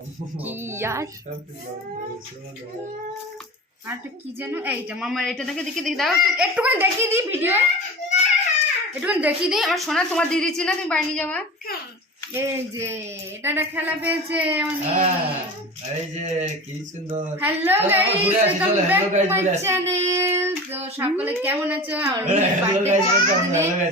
কি আর আরটা কি যেন এইটা মামার এটা দেখে দেখি দাও একটুখানি দেখিয়ে দিই ভিডিও একটুখানি দেখিয়ে দিই আমার সোনা তোমার দিয়ে দিচ্ছি না তুমি বাড়ি যাবা এই যে এটা একটা খেলা পেয়েছে এই যে কি সুন্দর। Hello guys welcome back to my channel. তো সকলে কেমন আছো?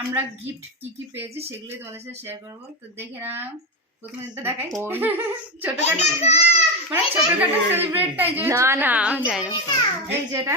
আমরা গিফট কি কি পেয়েছি সেগুলোই তোমাদের সাথে শেয়ার করবো। তো দেখে নাও, প্রথমে এটা দেখাই ছোটখাটো মানে ছোটখাটো সেলিব্রেটটাই যে না না যাই না এই যেটা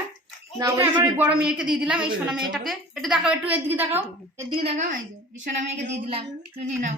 আমার বড় মেয়েকে দিয়ে দিলাম, এই সোনা মেয়েটাকে একটু দেখাও, একটু এদিকে দেখাও, এদিকে দেখাও, এই যে এই সোনা মেয়েকে দিয়ে দিলাম, তুমি নিয়ে নাও।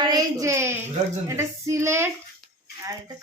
আর এই যে এটা সিলেট আর এটা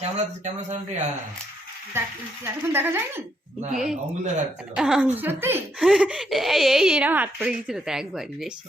ক্যামেরা সামনে এখন দেখা যায়নি সত্যি এই এরকম হাত পড়ে গেছিল তো একবারই বেশি।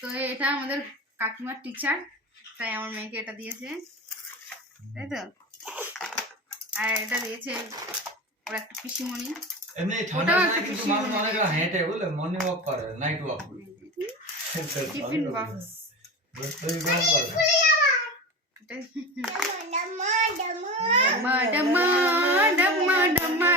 তো এটা আমাদের কাকিমার টিচার, তাই আমার মেয়েকে এটা দিয়েছে, তাই তো। আর এটা দিয়েছে ওর একটা পিসিমণি, এমনি ঠান্ডা না কিন্তু মানুষ অনেক হেঁটে বুঝলে মর্নিং ওয়াক করে, নাইট ওয়াক করে, টিফিন বক্স বুঝতেই গরম করে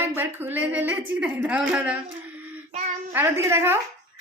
একবার খুলে ফেলেছি, তাই দাও না দাও। আর ওদিকে দেখাও,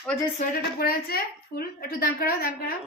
ও যে সোয়েটারটা পরে আছে ফুল, একটু দাম করাও, দাম করাও।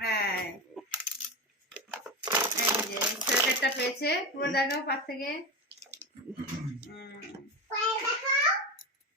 হ্যাঁ এই যে সোয়েটারটা পেয়েছে, পুরো দেখাও পাশ থেকে।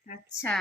আচ্ছা,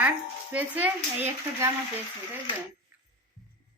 আর পেয়েছে এই একটা জামা পেয়েছে, তাই তো?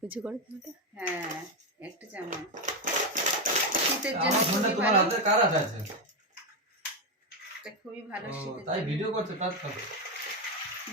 কিছু করে হ্যাঁ একটা জামা শীতের জন্য আমার ফোনটা তোমার হাতে কার আছে? এটা খুবই ভালো শীতের তাই জন্য। ভিডিও করতে কাজ করে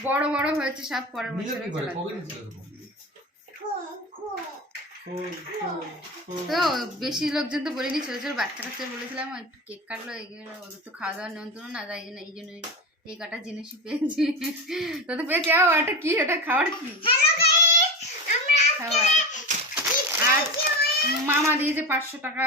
বড় বড় হয়েছে সব, পরের নিলো বছর কি করে পকেটে ছিল তো বেশি লোকজন তো বলিনি, ছোট ছোট বাচ্চা কাচ্চা বলেছিলাম একটু কেক কাটলো, এগুলো ওদের তো খাওয়া দাওয়ার নিয়ন্ত্রণ না, তাই জন্য এই জন্য এই কাটা জিনিসই পেয়েছি। তো তো পেয়েছি। ওটা কি, ওটা খাওয়ার কি খাবার? আর মামা দিয়েছে 500 টাকা,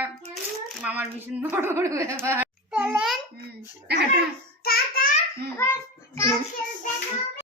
মামার ভীষণ বড় বড় ব্যাপার।